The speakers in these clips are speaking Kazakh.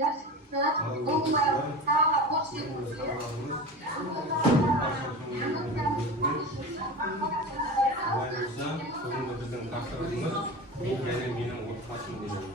бүгінгі біздің тақырыбымыз мен және менің отбасым деген.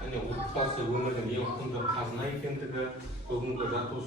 Яғни отбасы өмірдің ең құнды қазына екендігі, бүгінгі біз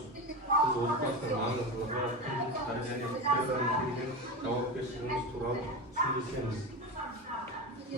отбасының маңыздылығы, құндылықтары және бір-бірімізге жауапкершілігіміз туралы сөйлесеміз.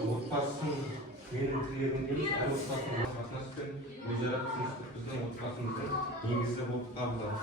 Отбасының менің тілегім дейміз, әр отбасының қатынас пен өзара түсіністік біздің отбасымыздың негізі болып табылады.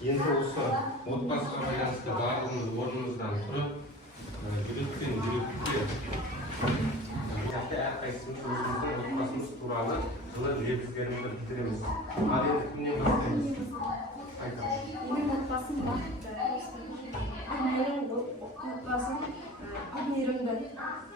Енді осы отбасыға байланысты барлығымыз орнымыздан тұрып, жүрекпен жүрекке әрқайсымыз өзіміздің отбасымыз туралы жылы лебіздерімізді білдіреміз. Ал енді кімнен бастаймыз? Менің отбасым бақытты. Менің отбасым мейірімді.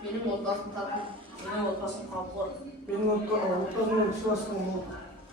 Benim odbasım tatlı. Benim odbasım kalkor. Benim otbasım Sivas'tan oldu.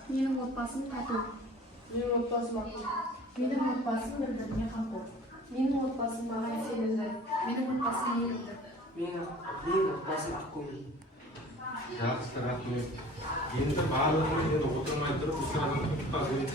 Менің отбасым тату. Benim otbasım akıl. Менің отбасым бір-біріне қамқор. Менің отбасым маған сенімді. Менің отбасым мейірімді. Benim otbasım Akköy'ün. Жақсы, рахмет. Енді барлығымыз енді отырмай тұрып осы арадан құттықтау керек.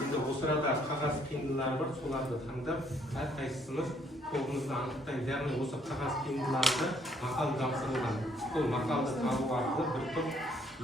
Енді осы арада қағаз қиындылары бар, соларды таңдап, әрқайсымыз тобымызды анықтаймыз. Яғни осы қағаз қиындыларды мақал жапсырылған. Сол мақалды табу арқылы бір топ,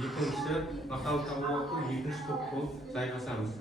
екінші мақал табу арқылы екінші топ болып жайғасамыз.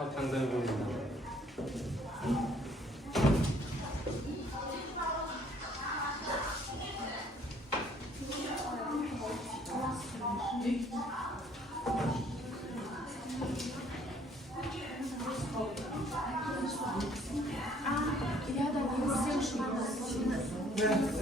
Ал таңдай қойыңыздар.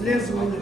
Лезу мне.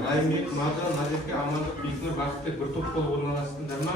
Райымбек, Маржан, Назерке, Амандық, Бекнұр, Бақытбек бір топ болып орналастыңдар ма?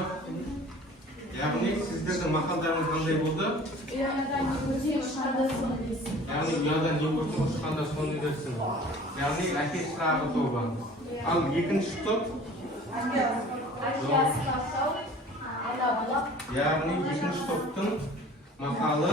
Яғни сіздердің мақалдарыңыз қандай болды? Яғни ұядан не көрсең ұшқанда соны дерсің. Яғни әке шырағы тобы. Ал екінші топ? Яғни екінші топтың мақалы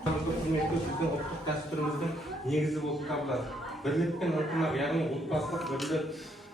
сіздің ұлттық дәстүріміздің негізі болып табылады. Бірлік пен ынтымақ, яғни отбасылық бірлік,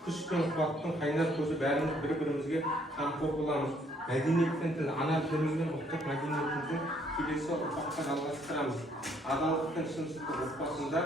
күш пен қуаттың қайнар көзі, бәріміз бір-бірімізге қамқор боламыз. Мәдениет пен тіл, ана тіліміз бен ұлттық мәдениетіміздің келесі ұрпаққа жалғастырамыз. Адалдық пен шындықтың отбасында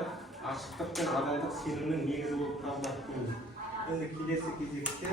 ашықтық пен адалдық сенімнің негізі болып табылады дейміз. Енді келесі кезекте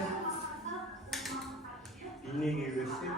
бейнеге берсек.